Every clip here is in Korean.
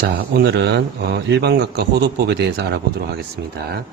자, 오늘은 일반각과 호도법에 대해서 알아보도록 하겠습니다.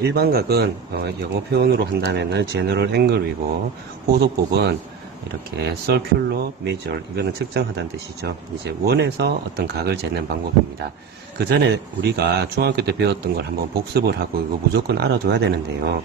일반각은 영어 표현으로 한다면은 general angle이고, 호도법은 이렇게 circular measure, 이거는 측정하다는 뜻이죠. 이제 원에서 어떤 각을 재는 방법입니다. 그 전에 우리가 중학교 때 배웠던 걸 한번 복습을 하고 이거 무조건 알아둬야 되는데요.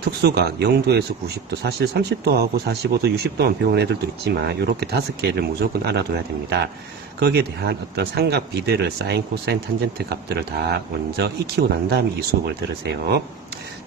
특수각 0도에서 90도, 사실 30도하고 45도, 60도만 배운 애들도 있지만 이렇게 5개를 무조건 알아둬야 됩니다. 거기에 대한 어떤 삼각 비례를 사인, 코사인, 탄젠트 값들을 다 먼저 익히고 난 다음에 이 수업을 들으세요.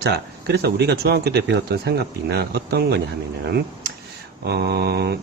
자, 그래서 우리가 중학교 때 배웠던 삼각비는 어떤 거냐 하면은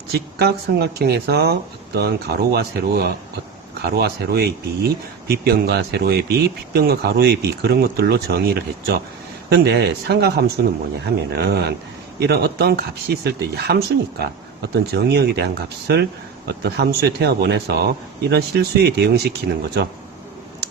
직각 삼각형에서 어떤 가로와 세로의 비, 빗변과 세로의 비, 빗변과 가로의 비, 그런 것들로 정의를 했죠. 근데 삼각함수는 뭐냐 하면은 이런 어떤 값이 있을 때, 함수니까 어떤 정의역에 대한 값을 어떤 함수에 태워보내서 이런 실수에 대응시키는 거죠.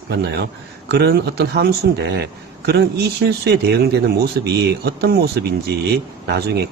맞나요? 그런 어떤 함수인데, 그런 이 실수에 대응되는 모습이 어떤 모습인지 나중에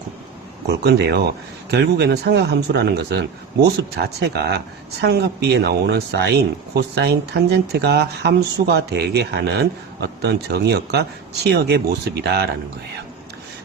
볼 건데요. 결국에는 삼각함수라는 것은 모습 자체가 삼각비에 나오는 사인, 코사인, 탄젠트가 함수가 되게 하는 어떤 정의역과 치역의 모습이다라는 거예요.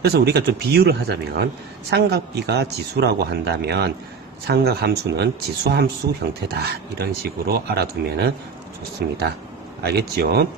그래서 우리가 좀 비유를 하자면 삼각비가 지수라고 한다면 삼각함수는 지수함수 형태다, 이런 식으로 알아두면 좋습니다. 알겠죠?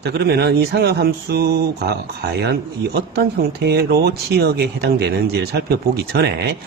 자, 그러면은 이 삼각함수가 과연 이 어떤 형태로 치역에 해당되는지를 살펴보기 전에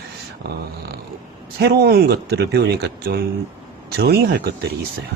새로운 것들을 배우니까 좀 정의할 것들이 있어요.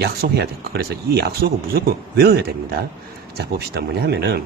약속해야 될 거. 그래서 이 약속은 무조건 외워야 됩니다. 자, 봅시다. 뭐냐 하면은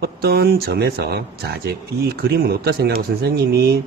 어떤 점에서, 자, 이제 이 그림은 어디다 생각하고 선생님이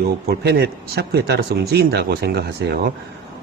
요 볼펜의 샤프에 따라서 움직인다고 생각하세요.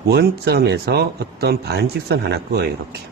원점에서 어떤 반직선 하나 그어요. 이렇게.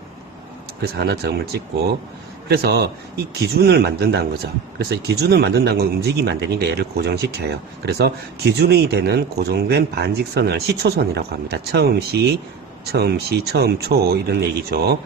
그래서 하나 점을 찍고, 그래서 이 기준을 만든다는 거죠. 그래서 이 기준을 만든다는 건 움직이면 안 되니까 얘를 고정시켜요. 그래서 기준이 되는 고정된 반직선을 시초선이라고 합니다. 처음 시, 처음 초, 이런 얘기죠.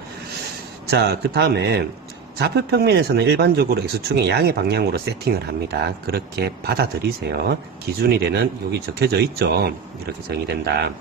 자, 그 다음에 좌표평면에서는 일반적으로 X축의 양의 방향으로 세팅을 합니다. 그렇게 받아들이세요. 기준이 되는, 여기 적혀져 있죠. 이렇게 정의된다.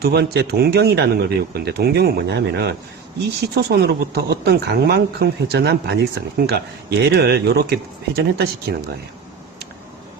두 번째, 동경이라는 걸 배울 건데, 동경은 뭐냐 하면은 이 시초선으로부터 어떤 각만큼 회전한 반직선, 그러니까 얘를 이렇게 회전했다 시키는 거예요.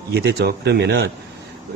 이해되죠? 그러면은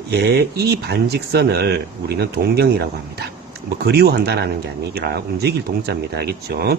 이 반직선을 우리는 동경이라고 합니다. 뭐 그리워한다라는 게 아니라 움직일 동자입니다. 알겠죠?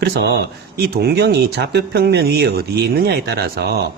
그래서 이 동경이 좌표평면 위에 어디에 있느냐에 따라서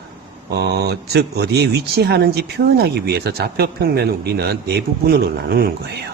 즉 어디에 위치하는지 표현하기 위해서 좌표평면을 우리는 네 부분으로 나누는 거예요.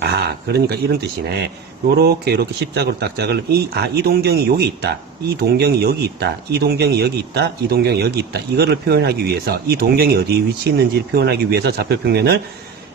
아, 그러니까 이런 뜻이네. 요렇게 십자가로 딱 작으면 이 동경이 여기 있다, 이 동경이 여기 있다, 이 동경이 여기 있다, 이 동경이 여기 있다, 이거를 표현하기 위해서, 이 동경이 어디에 위치했는지를 표현하기 위해서 좌표평면을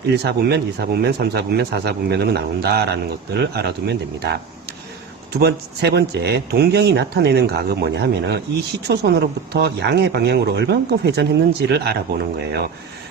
1사분면, 2사분면, 3사분면, 4사분면으로 나눈다라는 것들을 알아두면 됩니다. 세 번째, 동경이 나타내는 각은 뭐냐 하면은 이 시초선으로부터 양의 방향으로 얼만큼 회전했는지를 알아보는 거예요.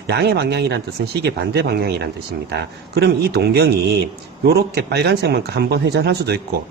양의 방향이란 뜻은 시계 반대 방향이란 뜻입니다. 그럼 이 동경이 요렇게 빨간색만큼 한번 회전할 수도 있고,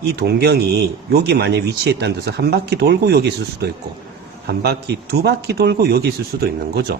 이 동경이 여기 만약에 위치했다는 뜻은 한 바퀴 돌고 여기 있을 수도 있고, 한 바퀴, 두 바퀴 돌고 여기 있을 수도 있는 거죠.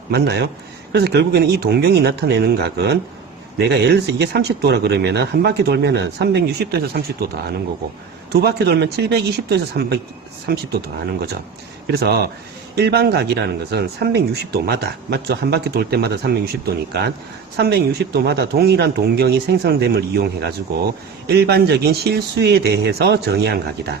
맞나요? 그래서 결국에는 이 동경이 나타내는 각은, 내가 예를 들어서 이게 30도라 그러면은 한 바퀴 돌면은 360도에서 30도 더 하는 거고, 두 바퀴 돌면 720도에서 330도 더 하는 거죠. 그래서 일반각이라는 것은 360도마다, 맞죠? 한 바퀴 돌 때마다 360도니까 360도마다 동일한 동경이 생성됨을 이용해 가지고 일반적인 실수에 대해서 정의한 각이다.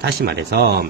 다시 말해서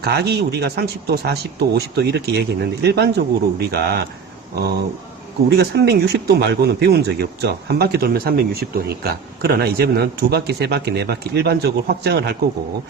각이 우리가 30도, 40도, 50도 이렇게 얘기했는데, 일반적으로 우리가 360도 말고는 배운 적이 없죠. 한 바퀴 돌면 360도니까. 그러나 이제는 두 바퀴, 세 바퀴, 네 바퀴 일반적으로 확장을 할 거고,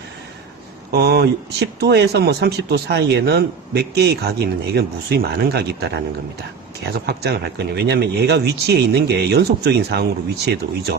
10도에서 30도 사이에는 몇 개의 각이 있느냐, 이건 무수히 많은 각이 있다라는 겁니다. 계속 확장을 할 거니. 왜냐면 얘가 위치해 있는 게 연속적인 상황으로 위치해 놓이죠.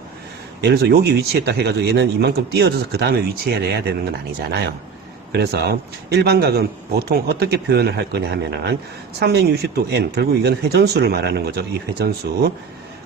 예를 들어서 여기 위치했다 해가지고 얘는 이만큼 띄어져서 그 다음에 위치해야 되는 건 아니잖아요. 그래서 일반각은 보통 어떻게 표현을 할 거냐 하면은 360도 n, 결국 이건 회전수를 말하는 거죠. 이 회전수.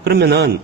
그러면은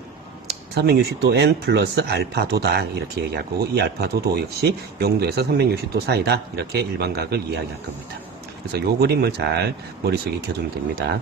360도 n 플러스 알파도다, 이렇게 얘기할 거고, 이 알파도도 역시 0도에서 360도 사이다, 이렇게 일반각을 이야기할 겁니다. 그래서 요 그림을 잘 머릿속에 익혀두면 됩니다.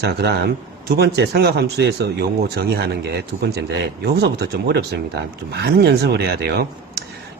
자, 그 다음 두 번째 삼각함수에서 용어 정의하는 게 두 번째인데 여기서부터 좀 어렵습니다. 좀 많은 연습을 해야 돼요.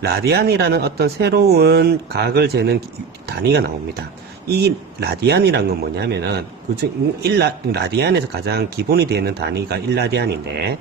라디안이라는 어떤 새로운 각을 재는 단위가 나옵니다. 이 라디안이란 건 뭐냐면은 그중 라디안에서 가장 기본이 되는 단위가 1라디안인데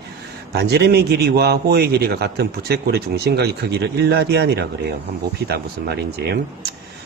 반지름의 길이와 호의 길이가 같은 부채꼴의 중심각의 크기를 1라디안이라 그래요. 한번 봅시다. 무슨 말인지.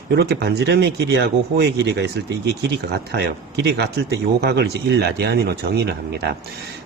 이렇게 반지름의 길이하고 호의 길이가 있을 때 이게 길이가 같아요. 길이가 같을 때 요 각을 이제 1라디안으로 정의를 합니다.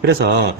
그래서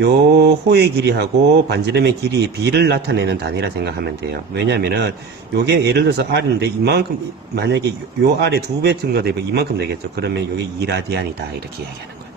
요 호의 길이하고 반지름의 길이의 비를 나타내는 단위라 생각하면 돼요. 왜냐면은 요게 예를 들어서 R인데 이만큼 만약에 요 R에 2배 증가되면 이만큼 되겠죠. 그러면 요게 2라디안이다 이렇게 이야기하는 거예요.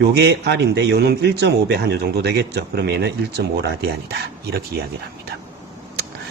요게 R인데 요놈 1.5배 한 요 정도 되겠죠. 그러면 얘는 1.5라디안이다 이렇게 이야기를 합니다.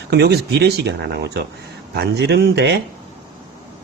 그럼 여기서 비례식이 하나 나오죠. 반지름 대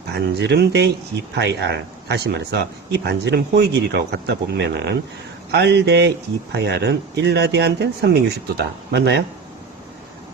2파이 다시 말해서 이 반지름 호의 길이라고 갖다 보면은 R 대 2파이r은 1라디안 대 360도다. 맞나요?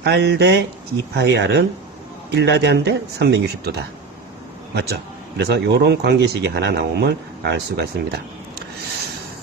R 대 2파이r은 1라디안 대 360도다. 맞죠? 그래서 이런 관계식이 하나 나오면 알 수가 있습니다.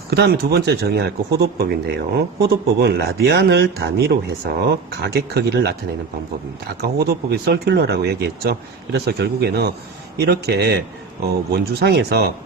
그 다음에 두 번째 정의할 거 호도법인데요. 호도법은 라디안을 단위로 해서 각의 크기를 나타내는 방법입니다. 아까 호도법이 서큘러라고 얘기했죠. 그래서 결국에는 이렇게 원주상에서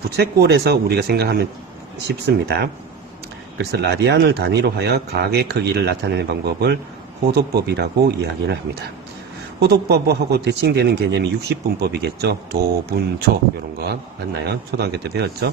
부채꼴에서 우리가 생각하면 쉽습니다. 그래서 라디안을 단위로 하여 각의 크기를 나타내는 방법을 호도법이라고 이야기를 합니다. 호도법하고 대칭되는 개념이 60분법이겠죠. 도분초 이런 거 맞나요? 초등학교 때 배웠죠.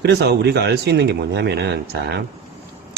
그래서 우리가 알 수 있는 게 뭐냐면은 자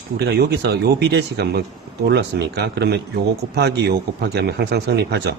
우리가 여기서 요 비례식 한번 떠올랐습니까? 그러면 요거 곱하기 하면 항상 성립하죠.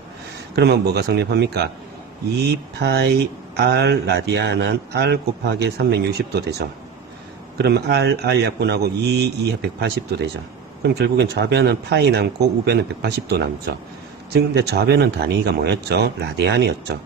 그러면 뭐가 성립합니까? 2파이 r 라디안은 r 곱하기 360도 되죠. 그러면 r 약분하고 2 180도 되죠. 그럼 결국엔 좌변은 파이 남고 우변은 180도 남죠. 지금 근데 좌변은 단위가 뭐였죠? 라디안이었죠.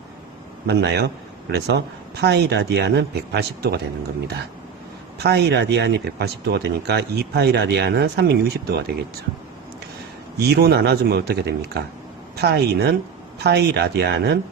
맞나요? 그래서 파이 라디안은 180도가 되는 겁니다. 파이 라디안이 180도가 되니까 2파이 라디안은 360도가 되겠죠. 2로 나눠주면 어떻게 됩니까? 파이 라디안은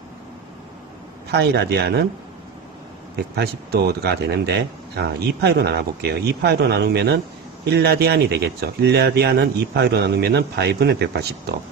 180도가 되는데 2파이로 나눠볼게요. 2파이로 나누면은 1라디안이 되겠죠. 1라디안은 2파이로 나누면은 파이분의 180도.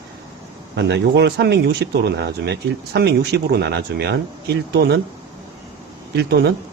맞나요? 요걸 360도로 나눠주면 360으로 나눠주면 1도는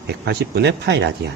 180분의 파이 라디안.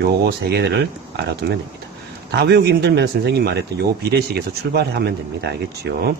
요거 세 개를 알아두면 됩니다. 다 외우기 힘들면 선생님 말했던 요 비례식에서 출발하면 됩니다. 알겠죠?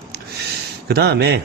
그 다음에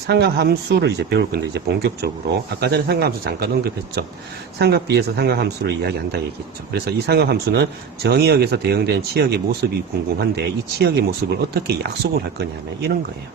삼각함수를 이제 배울 건데 이제 본격적으로 아까 전에 삼각함수 잠깐 언급했죠. 삼각비에서 삼각함수를 이야기한다 얘기했죠. 그래서 이 삼각함수는 정의역에서 대응된 치역의 모습이 궁금한데 이 치역의 모습을 어떻게 약속을 할 거냐면 이런 거예요.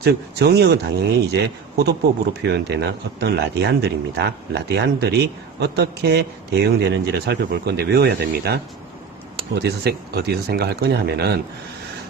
즉 정의역은 당연히 이제 호도법으로 표현되는 어떤 라디안들입니다. 라디안들이 어떻게 대응되는지를 살펴볼 건데 외워야 됩니다. 어디서 생각할 거냐 하면은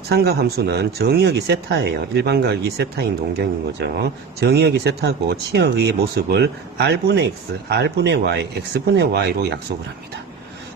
삼각함수는 정의역이 세타예요. 일반각이 세타인 동경인 거죠. 정의역이 세타고 치역의 모습을 r분의 x, r분의 y, x분의 y로 약속을 합니다.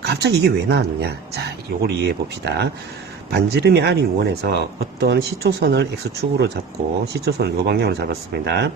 갑자기 이게 왜 나왔느냐? 자, 요걸 이해해 봅시다. 반지름이 r이 원에서 어떤 시초선을 x축으로 잡고 시초선을 요 방향으로 잡았습니다.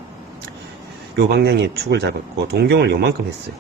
요 방향의 축을 잡았고 동경을 요만큼 했어요.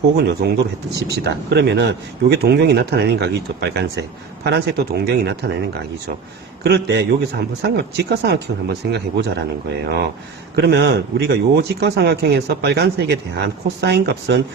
혹은 요 정도로 칩시다. 그러면은 요게 동경이 나타내는 각이죠. 빨간색. 파란색도 동경이 나타내는 각이죠. 그럴 때 여기서 한번 직각삼각형을 한번 생각해 보자라는 거예요. 그러면 우리가 요 직각삼각형에서 빨간색에 대한 코사인 값은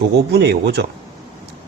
요거분의 요거죠.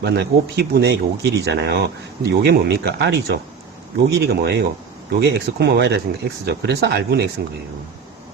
맞나요? OP분의 요 길이잖아요. 근데 요게 뭡니까? R이죠. 요 길이가 뭐예요? 요게 X, Y라 생각 X죠. 그래서 R분의 X인 거예요.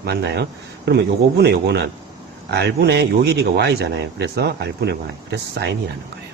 맞나요? 그러면 요거분의 요거는 R분의 요 길이가 Y잖아요. 그래서 R분의 Y. 그래서 사인이라는 거예요.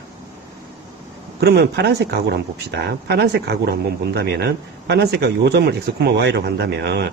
그러면 파란색 각으로 한번 봅시다. 파란색 각으로 한번 본다면은 파란색 각 요 점을 X, Y라고 한다면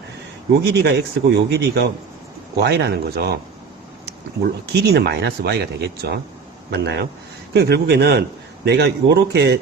요 길이가 X고 요 길이가 Y라는 거죠. 물론 길이는 마이너스 Y가 되겠죠. 맞나요? 그러니까 결국에는 내가 요렇게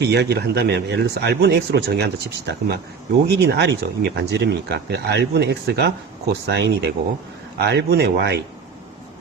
이야기를 한다면 예를 들어서 R분의 X로 정의한다 칩시다. 그러면 요 길이는 R이죠. 이미 반지름이니까. R분의 X가 코사인이 되고 R분의 Y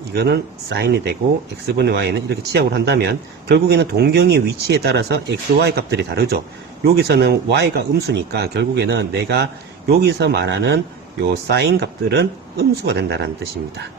이거는 사인이 되고 X분의 Y는 이렇게 치약을 한다면 결국에는 동경의 위치에 따라서 X, Y 값들이 다르죠. 여기서는 Y가 음수니까 결국에는 내가 여기서 말하는 요 사인 값들은 음수가 된다는 뜻입니다.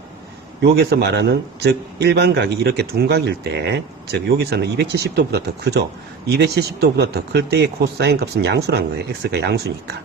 여기서 말하는 즉 일반각이 이렇게 둔각일 때, 즉 여기서는 270도보다 더 크죠. 270도보다 더 클 때의 코사인 값은 양수란 거예요. x가 양수니까.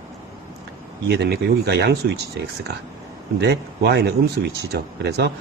이해됩니까? 여기가 양수 위치죠, x가. 근데 y는 음수 위치죠. 그래서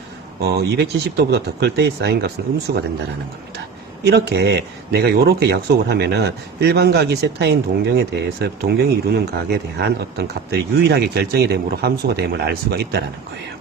270도보다 더 클 때의 사인 값은 음수가 된다라는 겁니다. 이렇게 내가 이렇게 약속을 하면은 일반각이 세타인 동경에 대해서 동경이 이루는 각에 대한 어떤 값들이 유일하게 결정이 되므로 함수가 됨을 알 수가 있다라는 거예요.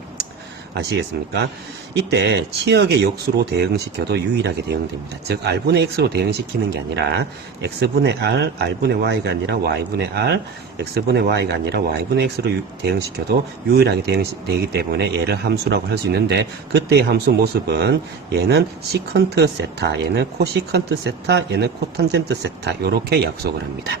아시겠습니까? 이때 치역의 역수로 대응시켜도 유일하게 대응됩니다. 즉 r분의 x로 대응시키는 게 아니라 x분의 r, r분의 y가 아니라 y분의 r, x분의 y가 아니라 y분의 x로 대응시켜도 유일하게 대응되기 때문에 얘를 함수라고 할 수 있는데, 그때의 함수 모습은 얘는 시컨트 세타, 얘는 코시컨트 세타, 얘는 코탄젠트 세타, 이렇게 약속을 합니다.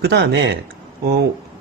그 다음에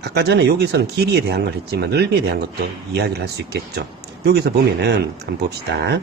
아까 전에 여기서는 길이에 대한 걸 했지만 넓이에 대한 것도 이야기를 할 수 있겠죠. 여기서 보면은 한번 봅시다.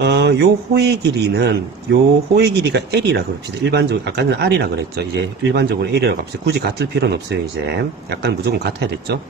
요 호의 길이가 L이라 그럽시다. 일반적으로 아까는 R이라 그랬죠. 이제 일반적으로 L이라고 합시다. 굳이 같을 필요는 없어요. 이제 약간 무조건 같아야 됐죠.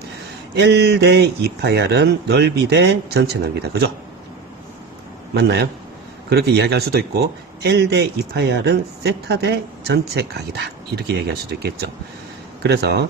L 대 2πr은 넓이 대 전체 넓이다. 그죠? 맞나요? 그렇게 이야기할 수도 있고, L 대 2πr은 세타 대 전체 각이다. 이렇게 얘기할 수도 있겠죠. 그래서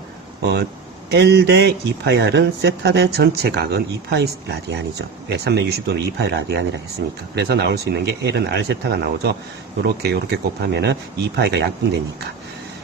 L 대 2πr은 세타 대 전체 각은 2π 라디안이죠. 왜? 360도는 2π 라디안이라 했으니까. 그래서 나올 수 있는 게 L은 R 세타가 나오죠. 요렇게 곱하면은 2π가 약분되니까.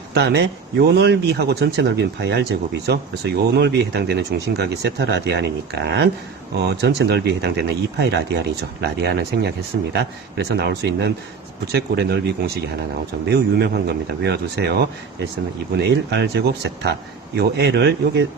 그 다음에 요 넓이하고 전체 넓이는 파이 R 제곱이죠. 그래서 요 넓이에 해당되는 중심각이 세타 라디안이니까 전체 넓이에 해당되는 2π 라디안이죠. 라디안은 생략했습니다. 그래서 나올 수 있는 부채꼴의 넓이 공식이 하나 나오죠. 매우 유명한 겁니다. 외워두세요. S는 2분의 1 R제곱 세타. 요 L을 요게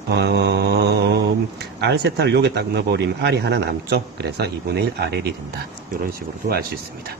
R 세타를 요게 딱 넣어버리면 R이 하나 남죠. 그래서 2분의 1 RL이 된다. 이런 식으로도 알 수 있습니다.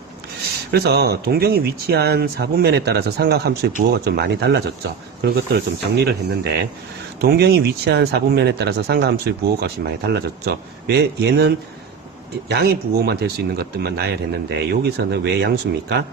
그래서 동경이 위치한 사분면에 따라서 삼각함수의 부호가 좀 많이 달라졌죠. 그런 것들을 좀 정리를 했는데, 동경이 위치한 사분면에 따라서 삼각함수의 부호값이 많이 달라졌죠. 왜? 얘는 양의 부호만 될 수 있는 것들만 나열했는데, 여기서는 왜 양수입니까?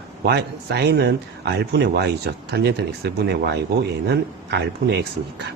사인은 r분의 y죠. 탄젠트는 x분의 y고 얘는 r분의 x니까.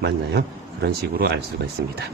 맞나요? 그런 식으로 알 수가 있습니다.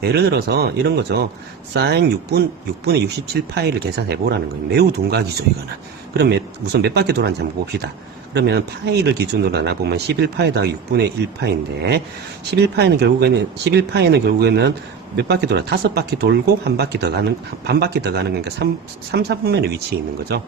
예를 들어서 이런 거죠. 사인 6분의 67파이를 계산해 보라는 거예요. 매우 동각이죠, 이거는. 그러면 우선 몇 바퀴 돌았는지 한번 봅시다. 그러면 파이를 기준으로 나눠보면 11파이다 6분의 1파인데, 11파이는 결국에는 몇 바퀴 돌아? 5바퀴 돌고 반 바퀴 더 가는 거니까 3, 4분면의 위치에 있는 거죠.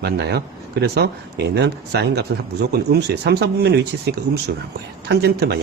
맞나요? 그래서 얘는 사인 값은 무조건 음수예요. 3, 4분면의 위치에 있으니까 음수란 거예요. 탄젠트만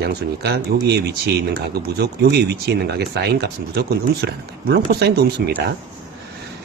양수니까 여기에 위치해 있는 각은 여기에 위치해 있는 각의 사인 값은 무조건 음수라는 거예요. 물론 코사인도 음수입니다.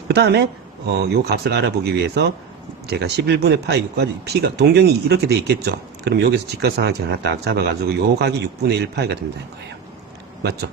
그 다음에 요 값을 알아보기 위해서 제가 11분의 파이 P가 동경이 이렇게 돼 있겠죠. 그럼 여기서 직각삼각형 하나 딱 잡아가지고 요 각이 6분의 1파이가 된다는 거예요. 맞죠?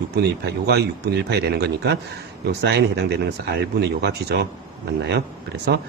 6분의 1파이, 요 각이 6분의 1파이 되는 거니까 요 사인에 해당되는 것은 R분의 요 값이죠. 맞나요? 그래서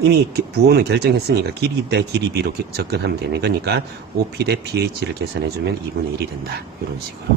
이미 부호는 결정했으니까 길이 대 길이 B로 접근하면 되는 거니까 OP 대 PH를 계산해주면 2분의 1이 된다. 이런 식으로.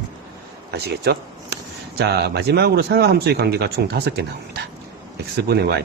아시겠죠? 자, 마지막으로 상하함수의 관계가 총 5개 나옵니다. X분의 Y,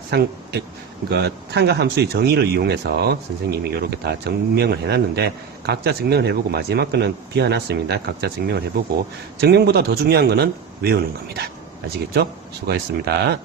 그러니까 상하함수의 정의를 이용해서 선생님이 이렇게 다 증명을 해놨는데, 각자 증명을 해보고 마지막 거는 비워놨습니다. 각자 증명을 해보고, 증명보다 더 중요한 거는 외우는 겁니다. 아시겠죠? 수고했습니다.